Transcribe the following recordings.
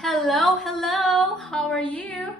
Hello, hello! How are you?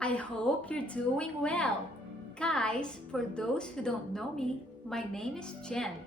I hope you're doing well. Guys, for those who don't know me, my name is Jen.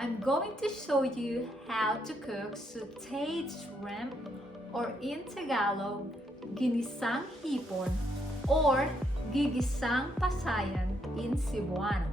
I'm going to show you how to cook sauteed shrimp, or in Tagalog, ginisang hipon or gigisang pasayan in Cebuano.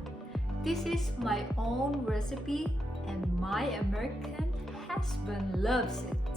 This is my own recipe and my American husband loves it.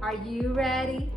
Are you ready?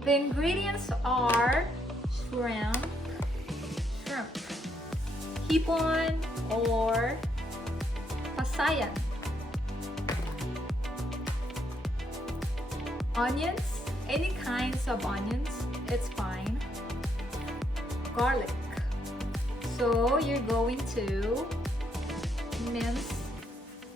The ingredients are shrimp, hipon or pasayan, onions, any kinds of onions, it's fine, garlic. So you're going to mince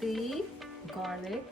the garlic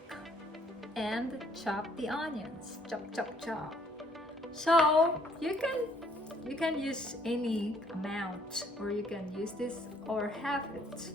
and chop the onions. Chop, chop, chop. So you can use any amount, or you can use this or half it.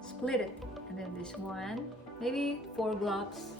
Split it, and then this one, maybe 4 gloves.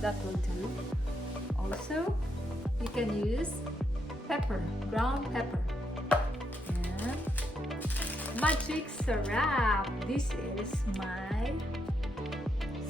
That will do. Also, you can use pepper, ground pepper, and magic sarap. This is my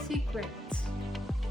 secret.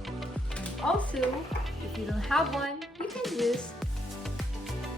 And also, if you don't have one, you can use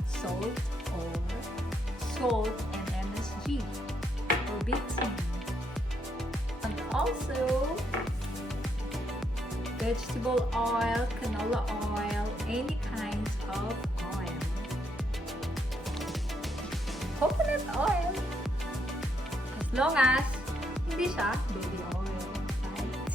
salt and MSG or BT. And also vegetable oil, canola oil, any kinds of oil. Coconut oil, as long as hindi siya baby oil, right?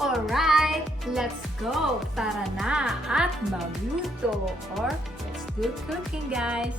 Alright, let's go! Tara na at magluto, or let's do cooking, guys.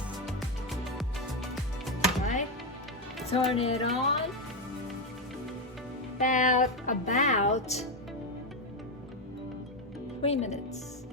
Alright, turn it on. About 3 minutes.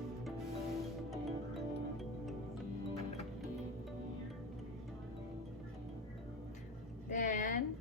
Then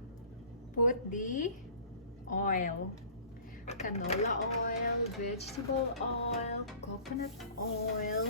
put the oil. Canola oil, vegetable oil, coconut oil,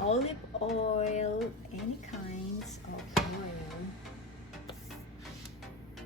olive oil, any kinds of oil,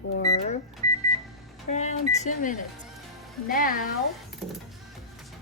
for around 2 minutes. Now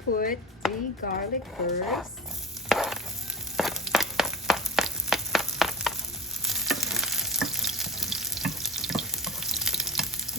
put the garlic first.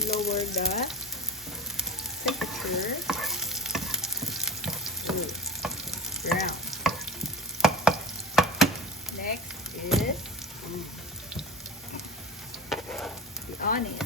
Lower the temperature to brown. Next is the onion.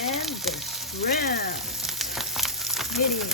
And the shrimp. Medium.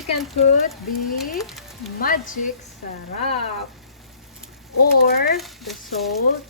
you can put the magic sarap or the salt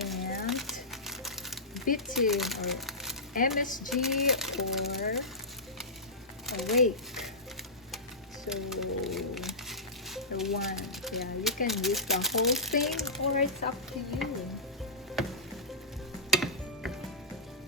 and bitin or MSG or awake. So the one, yeah, you can use the whole thing or it's up to you.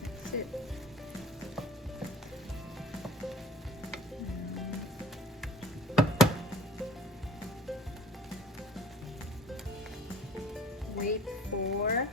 That's it. Wait for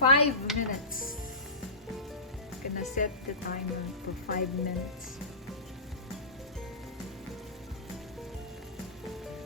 5 minutes. Gonna set the timer for 5 minutes.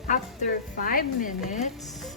After 5 minutes,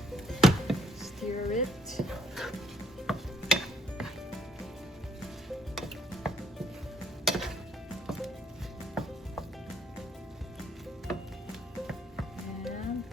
stir it. And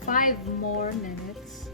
5 more minutes.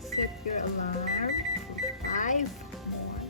Set your alarm for 5 more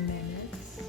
minutes.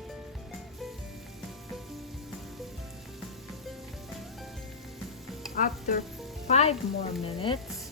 After 5 more minutes,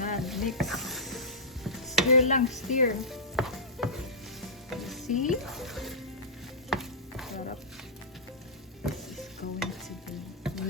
and mix. Stir lang, stir. See? Sarap. This is going to be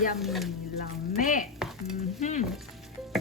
yummy. Lame.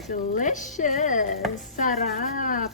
Delicious. Sarap.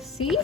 See?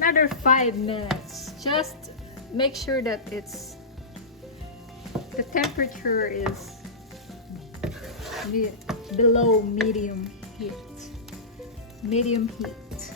Another 5 minutes. Just make sure that the temperature is below medium heat. Medium heat.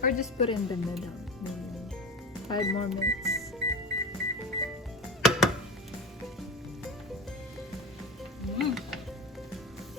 Or just put in the middle. 5 more minutes.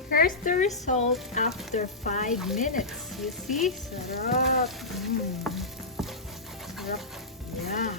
Here's the result after 5 minutes. You see? Sarap. Sarap. Yeah.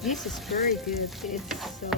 This is very good. It's so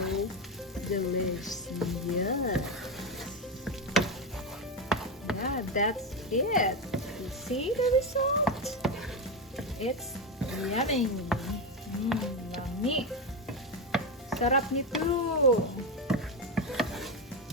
delicious. Yeah. Yeah, that's it. You see the result? It's yummy. Yummy. Sarap nito.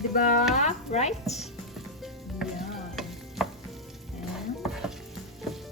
Diba? Right? Yeah. And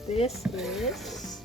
this is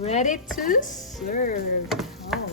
ready to serve. Oh.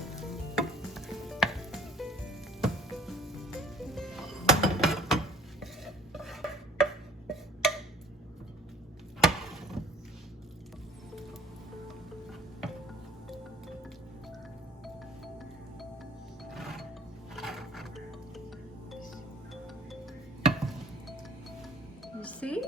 You see?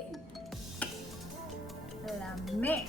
Lame.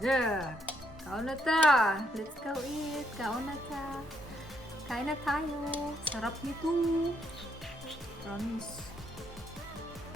Yeah. Kaon na ta. Let's go eat. Kaon na ta. Kain na tayo. Sarap nito. Promise.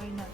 Kain na.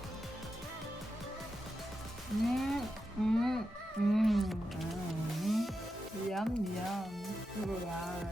Yum, yum. Wow.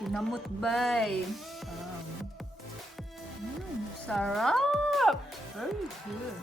Kinamot bay. Sarap. Very good.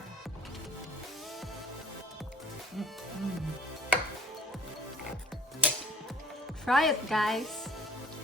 Try it, guys.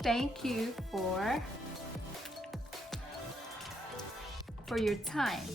Thank you for your time.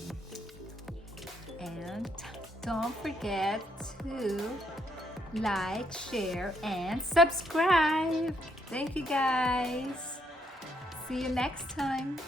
And don't forget to like, share, and subscribe. Thank you, guys. See you next time.